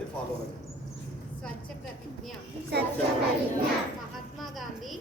అది ఫాలో అవ్వండి. స్వచ్ఛ ప్రతిజ్ఞ. మహాత్మా గాంధీ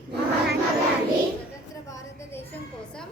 స్వతంత్ర భారతదేశం కోసం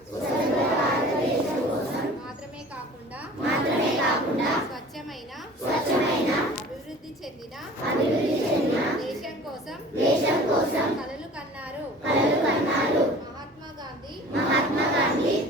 మాత్రమే కాకుండా స్వచ్ఛమైన అభివృద్ధి చెందిన దేశం కోసం కలలు కన్నారు. మహాత్మా గాంధీ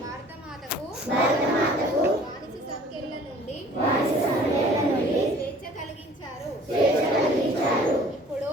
భారత మాతకు బానిస సంఖ్యల నుండి స్వేచ్ఛ కలిగించారు. ఇప్పుడు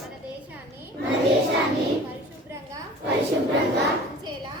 మన దేశాన్ని పరిశుభ్రంగా ఉంచేలా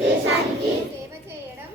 దేశానికి సేవ చేయడం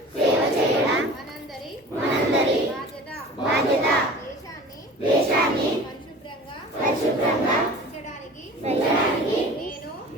మనందరి బాధ్యత. దేశాన్ని పరిశుభ్రంగా ఉంచడానికి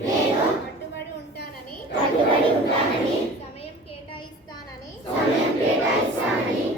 నేను కట్టుబడి ఉంటానని సమయం కేటాయిస్తానని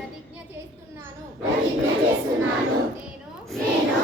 ప్రతిజ్ఞ చేస్తున్నాను. నేను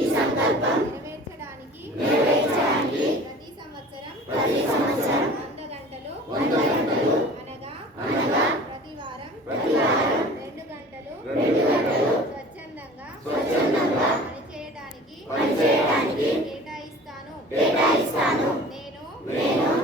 ఈ సంకల్పం నెరవేర్చడానికి ప్రతి సంవత్సరం 100 గంటలు అనగా ప్రతి వారం 2 గంటలు స్వచ్ఛందంగా పనిచేయడానికి కేటాయిస్తాను. నేను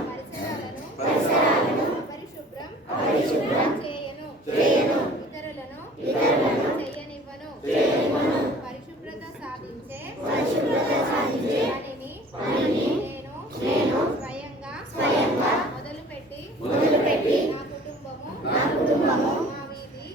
పరిసరాలను అపరిశుభ్రం చేయను. ఇతరులను చేయనివ్వను. పరిశుభ్రత సాధించే పనిని నేను స్వయంగా మొదలుపెట్టి నా కుటుంబము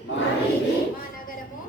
మా వీధి మా నగరము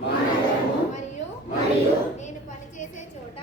మరియు నేను పనిచేసే చోట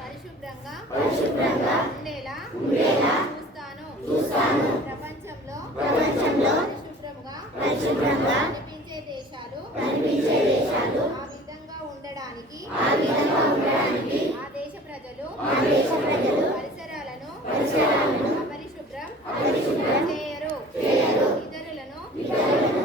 పరిశుభ్రంగా ఉండేలా చూస్తాను. ప్రపంచంలో పరిశుభ్రంగా కనిపించే దేశాలు ఆ విధంగా ఉండడానికి ఆ దేశ ప్రజలు పరిసరాలను అపరిశుభ్రం చేయరు. ఇతరులను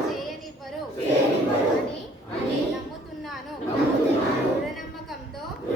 చేయనివ్వరు అని నమ్ముతున్నాను. దృఢ నమ్మకంతో ఈ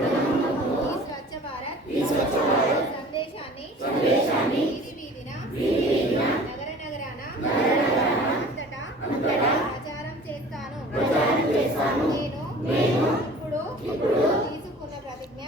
స్వచ్ఛ భారత్ సందేశాన్ని వీధిన నగరాన అంతటా ప్రచారం చేస్తాను. నేను ఇప్పుడు తీసుకున్న ప్రతిజ్ఞ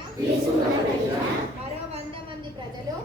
మరో 100 మంది ప్రజలు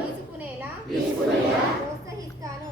తీసుకునేలా ప్రోత్సహిస్తాను.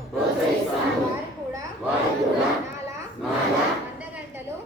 వారు కూడా నాలా 100 గంటలు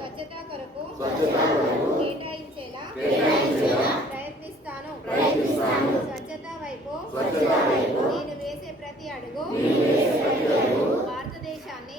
స్వచ్ఛత కొరకు కేటాయించేలా ప్రయత్నిస్తాను. స్వచ్ఛత వైపు నేను వేసే ప్రతి అడుగు భారతదేశాన్ని